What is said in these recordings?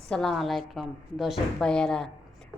আসসালামু আলাইকুম দর্শক ভাইয়েরা।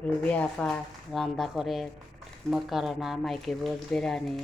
রুবি আফা রান্না করে মকারনা মাইকে বোঝ বিরিয়ানি।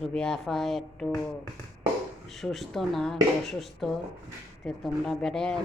রুবি আফা একটু সুস্থ না, অসুস্থ। তো তোমরা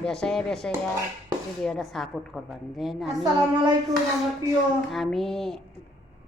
বেসাইয়া বেসাইয়া ভিডিওটা সাপোর্ট করবেন। দেন আমি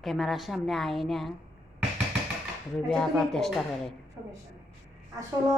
ক্যামেরার সামনে আই না, রুবি আফা চেষ্টা করে। আসলে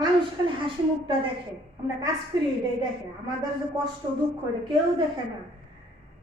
মানুষ খালি হাসি মুখটা দেখে, আমরা কাজ করি এটাই দেখে, আমাদের যে কষ্ট দুঃখ এটা কেউ দেখে না।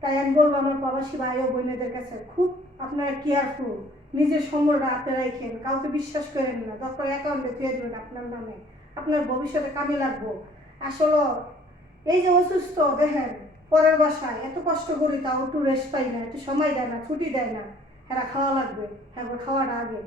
তাই আমি বলবো আমার প্রবাসী ভাই ও বোনেদের কাছে, খুব আপনারা কেয়ারফুল, নিজের সম্বলটা হাতে রাখেন, কাউকে বিশ্বাস করেন না। দরকার অ্যাকাউন্টে দিয়ে দেবেন আপনার নামে, আপনার ভবিষ্যতে কামে লাগবো। আসলে এই যে অসুস্থ দেখেন, পরের বাসায় এত কষ্ট করি, তাও একটু রেস্ট পাই না, একটু সময় দেয় না, ছুটি দেয় না। হ্যাঁ, খাওয়া লাগবে, হ্যাঁ খাওয়াটা আগে।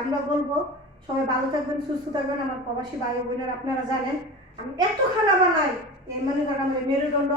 আমরা বলবো সবাই ভালো থাকবেন, সুস্থ থাকবেন। আমার প্রবাসী ভাই বোনেরা আপনারা জানেন আমি এত খানা বানাই, এই মনে করেন আমার মেরুদণ্ড,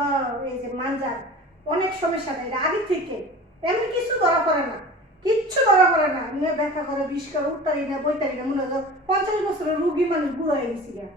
এই যে মানজার অনেক সমস্যা দেয় আগে থেকে, এমনি কিছু ধরা পড়ে না, কিচ্ছু ধরা পড়ে না। এমনি দেখা করে 20 করে উঠতারি না বইতারি না, মনে হয় 50 বছরের রুগী মানুষ বুড়ো হয়ে গেছি গা,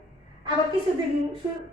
আবার কিছুদিন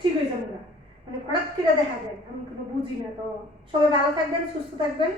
ঠিক হয়ে যাবে না, মানে হঠাৎ করে দেখা যায়, আমি কোনো বুঝি না। তো সবাই ভালো থাকবেন, সুস্থ থাকবেন।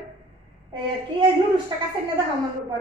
কি এই নুরুসটা কাছে না দেখা আমার রূপার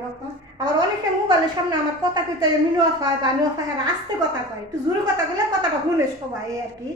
আবার অনেকে মোবাইলের সামনে আমার কথা কইতে মিনু আফা বানু আফা, হ্যাঁ আস্তে কথা কয়, একটু জোরে কথা কইলে কথাটা শুনে সবাই, এই আর কি।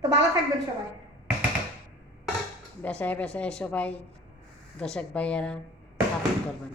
তো ভালো থাকবেন সবাই। বেসায় বেসায় সবাই দর্শক ভাইয়েরা সাপোর্ট করবেন।